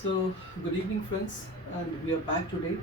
So, good evening, friends, and we are back today.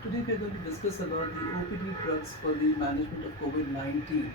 Today, we are going to discuss about the OPD drugs for the management of COVID-19.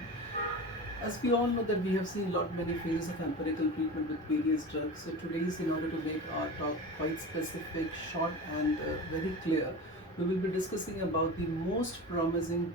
As we all know that we have seen lot many phases of empirical treatment with various drugs. So today, is in order to make our talk quite specific, short, and very clear, we will be discussing about the most promising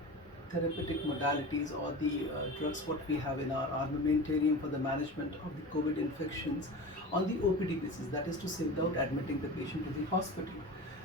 therapeutic modalities or the drugs what we have in our armamentarium for the management of the COVID infections on the OPD basis, that is to say without admitting the patient to the hospital.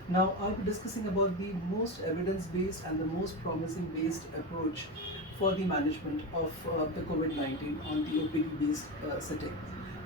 Now, I'll be discussing about the most evidence-based and the most promising-based approach for the management of the COVID-19 on the OPD-based setting.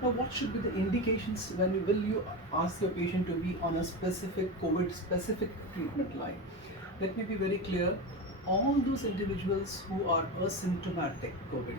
Now, what should be the indications when you ask your patient to be on a specific COVID-specific treatment line? Let me be very clear. All those individuals who are asymptomatic COVID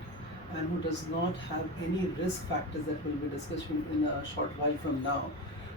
and who does not have any risk factors that we'll be discussing in a short while from now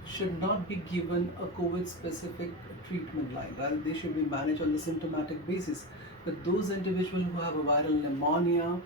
should not be given a COVID specific treatment line. Rather, they should be managed on the symptomatic basis. But those individuals who have a viral pneumonia,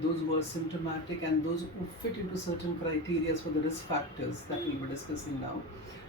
those who are symptomatic, and those who fit into certain criteria for the risk factors that we'll be discussing now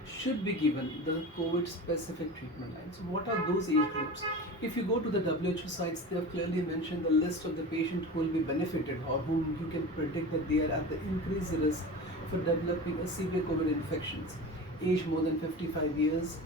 should be given the COVID specific treatment line. So, what are those age groups? If you go to the WHO sites, they have clearly mentioned the list of the patient who will be benefited or whom you can predict that they are at the increased risk for developing a severe COVID infections. Age more than 55 years,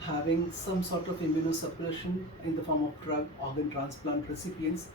having some sort of immunosuppression in the form of drug organ transplant recipients.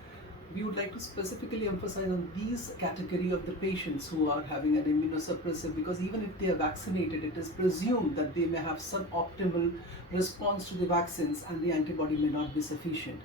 We would like to specifically emphasize on these category of the patients who are having an immunosuppressive, because even if they are vaccinated, it is presumed that they may have suboptimal response to the vaccines and the antibody may not be sufficient.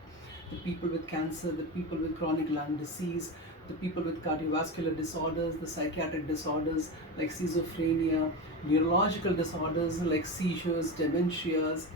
The people with cancer, the people with chronic lung disease, the people with cardiovascular disorders, the psychiatric disorders like schizophrenia, neurological disorders like seizures, dementias,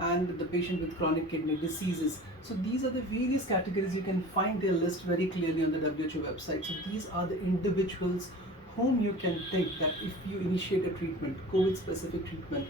and the patient with chronic kidney diseases. So these are the various categories. You can find their list very clearly on the WHO website. So these are the individuals whom you can think that if you initiate a treatment, COVID specific treatment,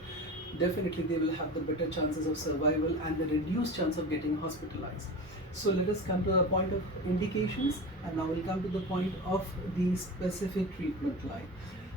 definitely they will have the better chances of survival and the reduced chance of getting hospitalized. So let us come to the point of indications, and now we'll come to the point of the specific treatment line.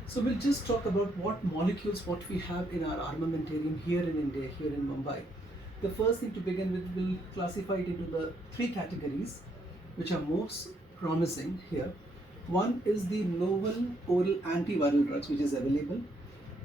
So we'll just talk about what molecules what we have in our armamentarium here in India, here in Mumbai. The first thing to begin with, we'll classify it into the three categories which are most promising here. One is the novel oral antiviral drugs which is available.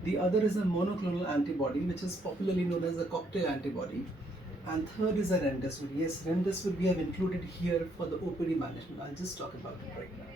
The other is a monoclonal antibody which is popularly known as a cocktail antibody. And third is a remdesivir. Yes, remdesivir we have included here for the OPD management. I'll just talk about it right now.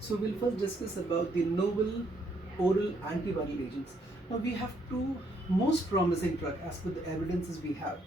So we'll first discuss about the novel oral antiviral agents. Now we have two most promising drugs as per the evidences we have.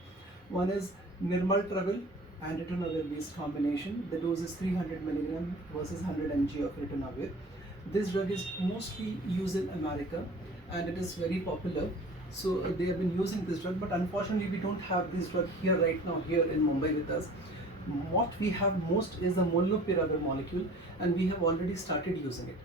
One is nirmatrelvir and ritonavir based combination. The dose is 300 milligram versus 100 mg of ritonavir. This drug is mostly used in America and it is very popular. So they have been using this drug, but unfortunately we don't have this drug here right now here in Mumbai with us. What we have most is the molnupiravir molecule, and we have already started using it.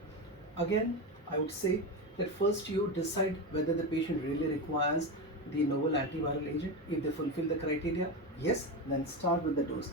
Again, I would say that first you decide whether the patient really requires the novel antiviral agent. If they fulfill the criteria, yes, then start with the dose.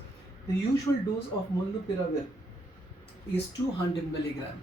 The usual dose of molnupiravir is 200 milligram.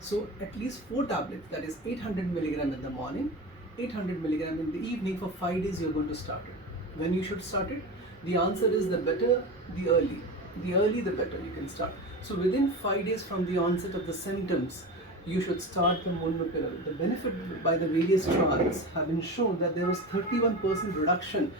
So at least 4 tablets, that is 800 milligram in the morning, 800 milligram in the evening for 5 days you're going to start it. When you should start it? The answer is the better, the early. The early, the better you can start. So within 5 days from the onset of the symptoms, you should start the molnupiravir. The benefit by the various trials have been shown that there was 31% reduction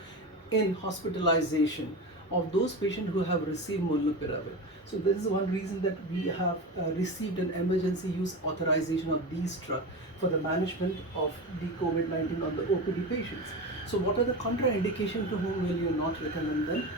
in hospitalization of those patients who have received molnupiravir. So this is one reason that we have received an emergency use authorization of these drugs for the management of the COVID-19 on the OPD patients. So what are the contraindications? To whom will you not recommend them?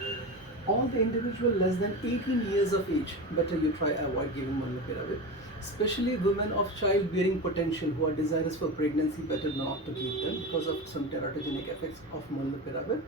All the individual less than 18 years of age, better you try avoid giving molnupiravir. Especially women of childbearing potential who are desirous for pregnancy, better not to give them because of some teratogenic effects of molnupiravir.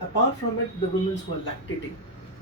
Apart from it, the women who are lactating,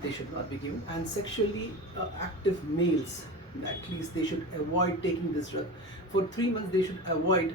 they should not be given, and sexually active males, at least they should avoid taking this drug. For 3 months they should avoid,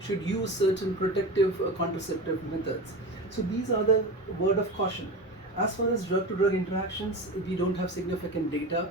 should use certain protective contraceptive methods. So these are the word of caution. As far as drug to drug interactions, we don't have significant data.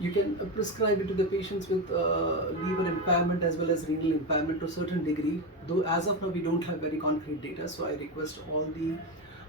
You can prescribe it to the patients with liver impairment as well as renal impairment to a certain degree. Though as of now we don't have very concrete data, so I request all the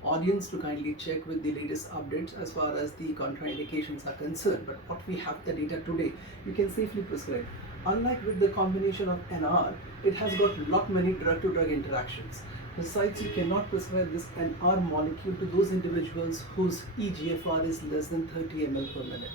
audience to kindly check with the latest updates as far as the contraindications are concerned. But what we have the data today, you can safely prescribe. Unlike with the combination of NR, it has got lot many drug-to-drug interactions. Besides, you cannot prescribe this NR molecule to those individuals whose eGFR is less than 30 ml per minute,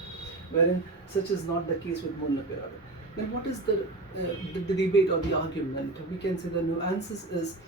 wherein such is not the case with molnupiravir. Then what is the debate or the argument? We can say the nuances is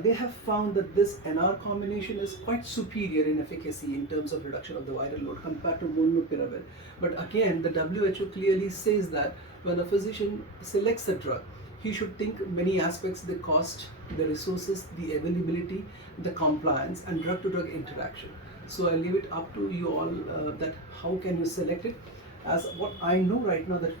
they have found that this NR combination is quite superior in efficacy in terms of reduction of the viral load compared to molnupiravir. But again, the WHO clearly says that when a physician selects a drug, he should think many aspects: the cost, the resources, the availability, the compliance, and drug-to-drug interaction. So I leave it up to you all that how can you select it. As what I know right now, that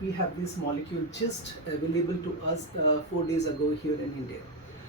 we have this molecule just available to us 4 days ago here in India.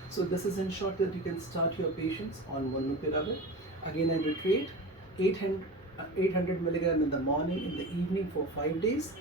So this is in short that you can start your patients on molnupiravir. Again, I reiterate, 800 milligram in the morning, in the evening for 5 days.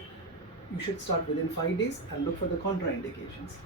You should start within 5 days and look for the contraindications.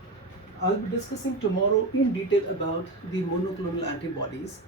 I'll be discussing tomorrow in detail about the monoclonal antibodies,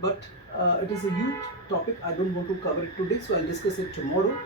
but it is a huge topic. I don't want to cover it today, so I'll discuss it tomorrow.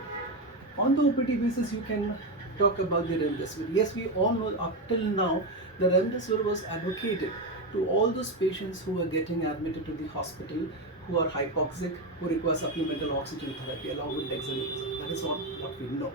On the OPD basis, you can talk about the remdesivir. Yes, we all know up till now the remdesivir was advocated to all those patients who are getting admitted to the hospital, who are hypoxic, who require supplemental oxygen therapy along with dexamethasone. That is what we know.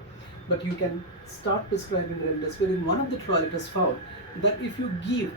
But you can start prescribing remdesivir. In one of the trials, it has found that if you give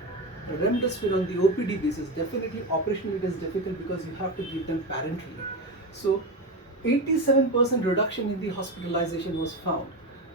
remdesivir on the OPD basis, definitely operationally it is difficult because you have to give them parenterally. So 87% reduction in the hospitalization was found.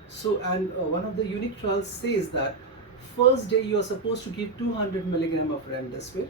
So, and one of the unique trials says that first day you are supposed to give 200 milligram of remdesivir,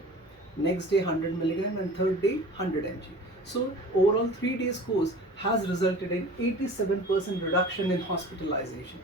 next day 100 milligram, and third day 100 mg. So overall 3 days course has resulted in 87% reduction in hospitalization.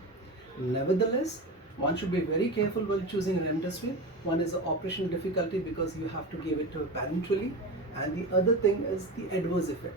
Nevertheless, one should be very careful while choosing remdesivir. One is the operational difficulty because you have to give it parenterally, and the other thing is the adverse effect.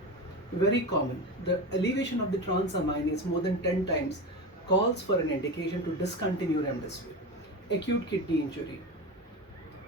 Very common. The elevation of the transaminase more than 10 times calls for an indication to discontinue remdesivir. Acute kidney injury,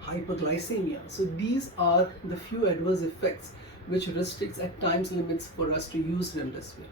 hyperglycemia. So these are the few adverse effects which restricts at times limits for us to use remdesivir.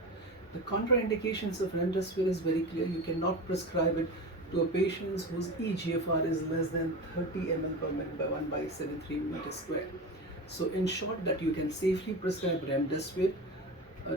The contraindications of remdesivir is very clear. You cannot prescribe it to a patient whose eGFR is less than 30 ml per minute by 1/73 meter square. So in short, that you can safely prescribe remdesivir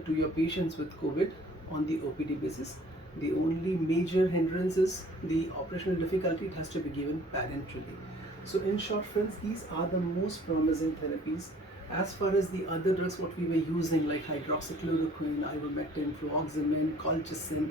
to your patients with COVID on the OPD basis. The only major hindrance is the operational difficulty. It has to be given parenterally. So in short, friends, these are the most promising therapies. As far as the other drugs what we were using like hydroxychloroquine, ivermectin, fluoxamine, colchicine,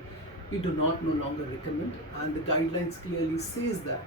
we do not no longer recommend, and the guidelines clearly says that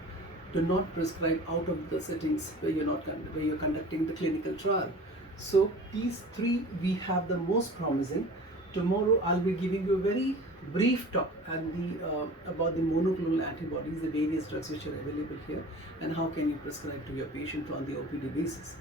do not prescribe out of the settings where you're conducting the clinical trial. So these three we have the most promising. Tomorrow I'll be giving you a very brief talk and about the monoclonal antibodies, the various drugs which are available here, and how can you prescribe to your patient on the OPD basis.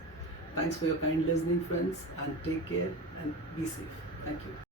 Thanks for your kind listening, friends, and take care and be safe. Thank you.